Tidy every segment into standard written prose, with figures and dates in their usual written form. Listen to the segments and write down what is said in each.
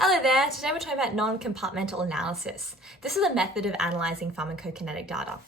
Hello there, today we're talking about non-compartmental analysis. This is a method of analysing pharmacokinetic data.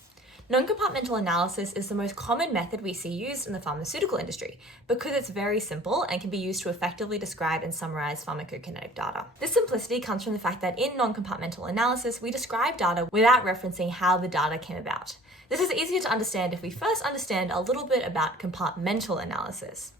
Non-compartmental analysis is the most common method we see used in the pharmaceutical industry because it's very simple and can be used to effectively describe and summarise pharmacokinetic data. This simplicity comes from the fact that in non-compartmental analysis, we describe data without referencing how the data came about. This is easier to understand if we first understand a little bit about compartmental analysis.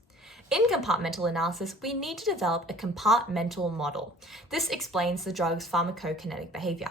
In compartmental analysis, we need to develop a compartmental model. This explains the drug's pharmacokinetic behavior.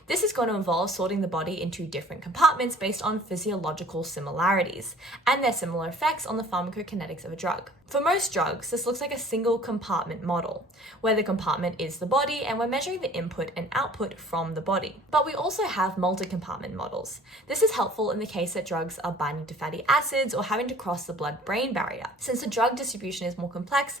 This is going to involve sorting the body into different compartments based on physiological similarities and their similar effects on the pharmacokinetics of a drug. For most drugs, this looks like a single compartment model, where the compartment is the body and we're measuring the input and output from the body. But we also have multi-compartment models. This is helpful in the case that drugs are binding to fatty acids or having to cross the blood-brain barrier, since the drug distribution is more complex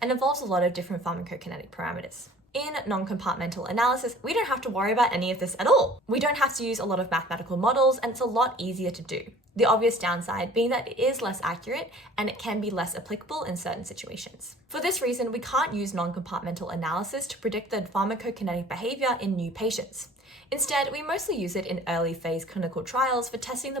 and involves a lot of different pharmacokinetic parameters. In non-compartmental analysis, we don't have to worry about any of this at all. We don't have to use a lot of mathematical models, and it's a lot easier to do. The obvious downside being that it is less accurate and it can be less applicable in certain situations. For this reason, we can't use non-compartmental analysis to predict the pharmacokinetic behavior in new patients. Instead, we mostly use it in early phase clinical trials for testing the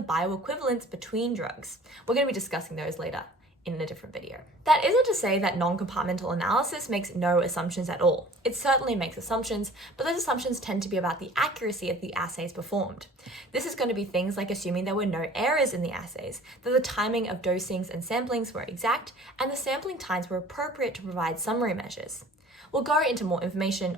bioequivalence between drugs. We're going to be discussing those later in a different video. That isn't to say that non-compartmental analysis makes no assumptions at all. It certainly makes assumptions, but those assumptions tend to be about the accuracy of the assays performed. This is going to be things like assuming there were no errors in the assays, that the timing of dosings and samplings were exact, and the sampling times were appropriate to provide summary measures. We'll go into more information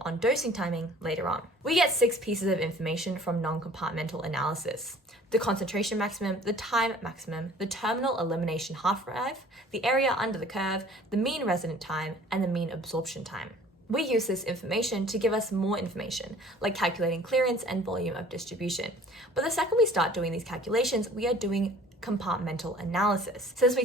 on dosing timing later on. We get 6 pieces of information from non-compartmental analysis: the concentration maximum, the time maximum, the terminal elimination half-life, the area under the curve, the mean resident time, and the mean absorption time. We use this information to give us more information, like calculating clearance and volume of distribution. But the second we start doing these calculations, we are doing compartmental analysis, since we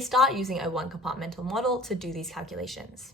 start using a one-compartmental model to do these calculations.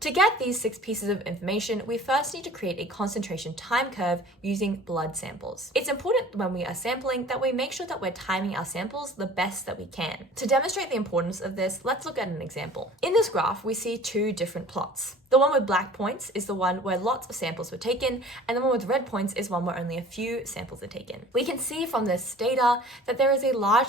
To get these 6 pieces of information, we first need to create a concentration time curve using blood samples. It's important when we are sampling that we make sure that we're timing our samples the best that we can. To demonstrate the importance of this, let's look at an example. In this graph, we see 2 different plots. The one with black points is the one where lots of samples were taken, and the one with red points is one where only a few samples are taken. We can see from this data that there is a large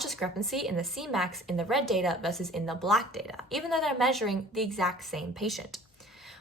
discrepancy in the Cmax in the red data versus in the black data, even though they're measuring the exact same patient.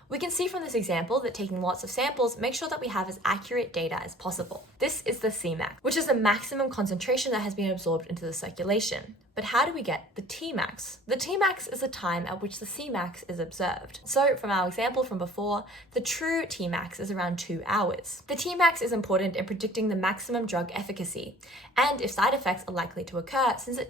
We can see from this example that taking lots of samples makes sure that we have as accurate data as possible. This is the Cmax, which is the maximum concentration that has been absorbed into the circulation. But how do we get the Tmax? The Tmax is the time at which the Cmax is observed. So from our example from before, the true Tmax is around 2 hours. The Tmax is important in predicting the maximum drug efficacy and if side effects are likely to occur, since it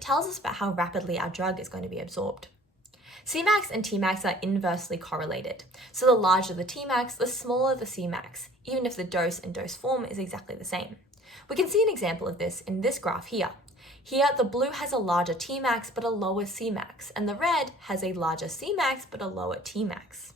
tells us about how rapidly our drug is going to be absorbed. Cmax and Tmax are inversely correlated. So the larger the Tmax, the smaller the Cmax, even if the dose and dose form is exactly the same. We can see an example of this in this graph here. Here, the blue has a larger Tmax but a lower Cmax, and the red has a larger Cmax but a lower Tmax.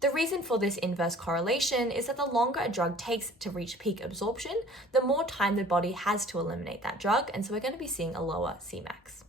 The reason for this inverse correlation is that the longer a drug takes to reach peak absorption, the more time the body has to eliminate that drug, and so we're going to be seeing a lower Cmax.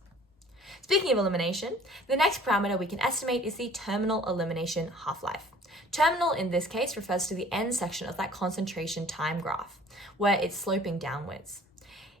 Speaking of elimination, the next parameter we can estimate is the terminal elimination half-life. Terminal in this case refers to the end section of that concentration time graph, where it's sloping downwards.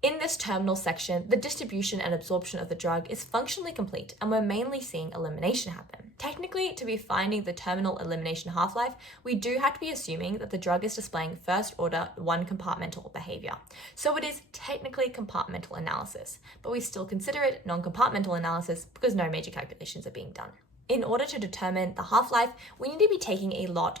In this terminal section, the distribution and absorption of the drug is functionally complete, and we're mainly seeing elimination happen. Technically, to be finding the terminal elimination half-life, we do have to be assuming that the drug is displaying first-order one-compartmental behavior. So it is technically compartmental analysis, but we still consider it non-compartmental analysis because no major calculations are being done. In order to determine the half-life, we need to be taking a lot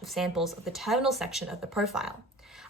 of samples of the terminal section of the profile.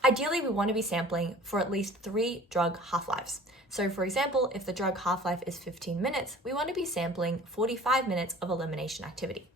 Ideally, we want to be sampling for at least 3 drug half-lives. So for example, if the drug half-life is 15 minutes, we want to be sampling 45 minutes of elimination activity.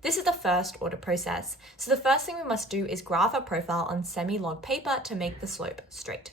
This is the first order process, so the first thing we must do is graph our profile on semi-log paper to make the slope straight.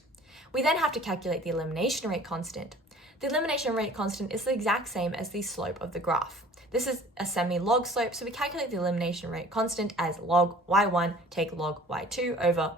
We then have to calculate the elimination rate constant. The elimination rate constant is the exact same as the slope of the graph. This is a semi-log slope, so we calculate the elimination rate constant as log y1 take log y2 over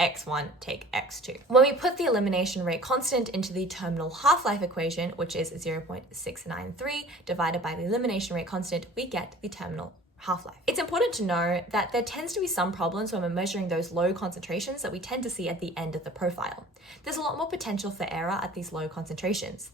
x1 take x2. When we put the elimination rate constant into the terminal half-life equation, which is 0.693 divided by the elimination rate constant, we get the terminal half-life. It's important to know that there tends to be some problems when we're measuring those low concentrations that we tend to see at the end of the profile. There's a lot more potential for error at these low concentrations.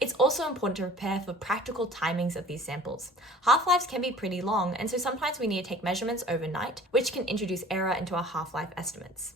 It's also important to prepare for practical timings of these samples. Half-lives can be pretty long, and so sometimes we need to take measurements overnight, which can introduce error into our half-life estimates.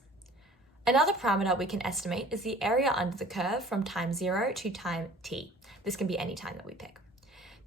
Another parameter we can estimate is the area under the curve from time 0 to time t. This can be any time that we pick.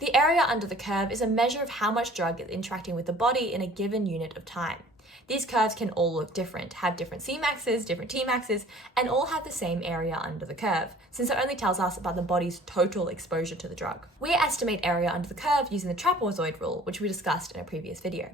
The area under the curve is a measure of how much drug is interacting with the body in a given unit of time. These curves can all look different, have different Cmaxes, different Tmaxes, and all have the same area under the curve, since it only tells us about the body's total exposure to the drug. We estimate area under the curve using the trapezoid rule, which we discussed in a previous video.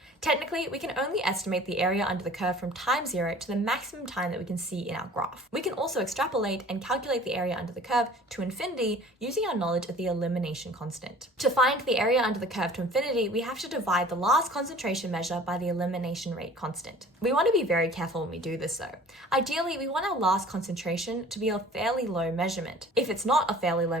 Technically, we can only estimate the area under the curve from time 0 to the maximum time that we can see in our graph. We can also extrapolate and calculate the area under the curve to infinity using our knowledge of the elimination constant. To find the area under the curve to infinity, we have to divide the last concentration measure by the elimination rate constant. We want to be very careful when we do this though. Ideally, we want our last concentration to be a fairly low measurement. If it's not a fairly low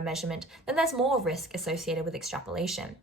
measurement, then there's more risk associated with extrapolation.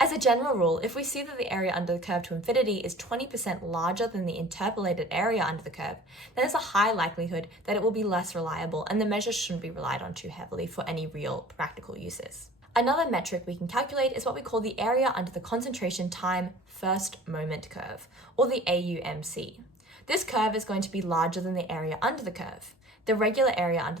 As a general rule, if we see that the area under the curve to infinity is 20% larger than the interpolated area under the curve, then there's a high likelihood that it will be less reliable and the measure shouldn't be relied on too heavily for any real practical uses. Another metric we can calculate is what we call the area under the concentration time first moment curve, or the AUMC. This curve is going to be larger than the area under the curve. The regular area under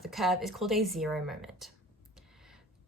the curve is called a zero moment.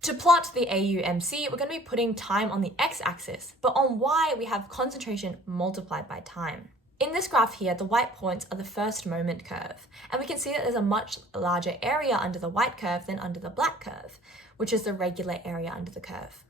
To plot the AUMC, we're going to be putting time on the x-axis, but on y, we have concentration multiplied by time. In this graph here, the white points are the first moment curve, and we can see that there's a much larger area under the white curve than under the black curve, which is the regular area under the curve.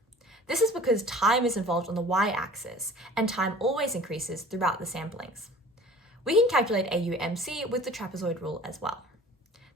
This is because time is involved on the y-axis, and time always increases throughout the samplings. We can calculate AUMC with the trapezoid rule as well.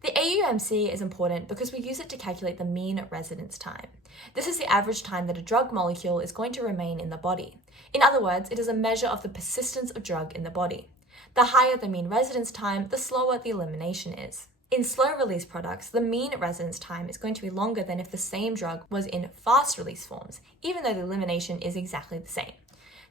The AUMC is important because we use it to calculate the mean residence time. This is the average time that a drug molecule is going to remain in the body. In other words, it is a measure of the persistence of drug in the body. The higher the mean residence time, the slower the elimination is. In slow-release products, the mean residence time is going to be longer than if the same drug was in fast-release forms, even though the elimination is exactly the same.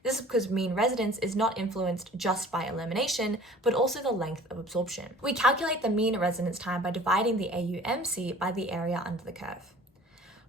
This is because mean residence is not influenced just by elimination, but also the length of absorption. We calculate the mean residence time by dividing the AUMC by the area under the curve.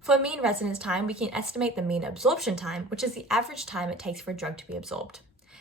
For mean residence time, we can estimate the mean absorption time, which is the average time it takes for a drug to be absorbed.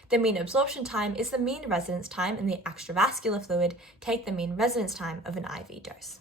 The mean absorption time is the mean residence time in the extravascular fluid. Take the mean residence time of an IV dose.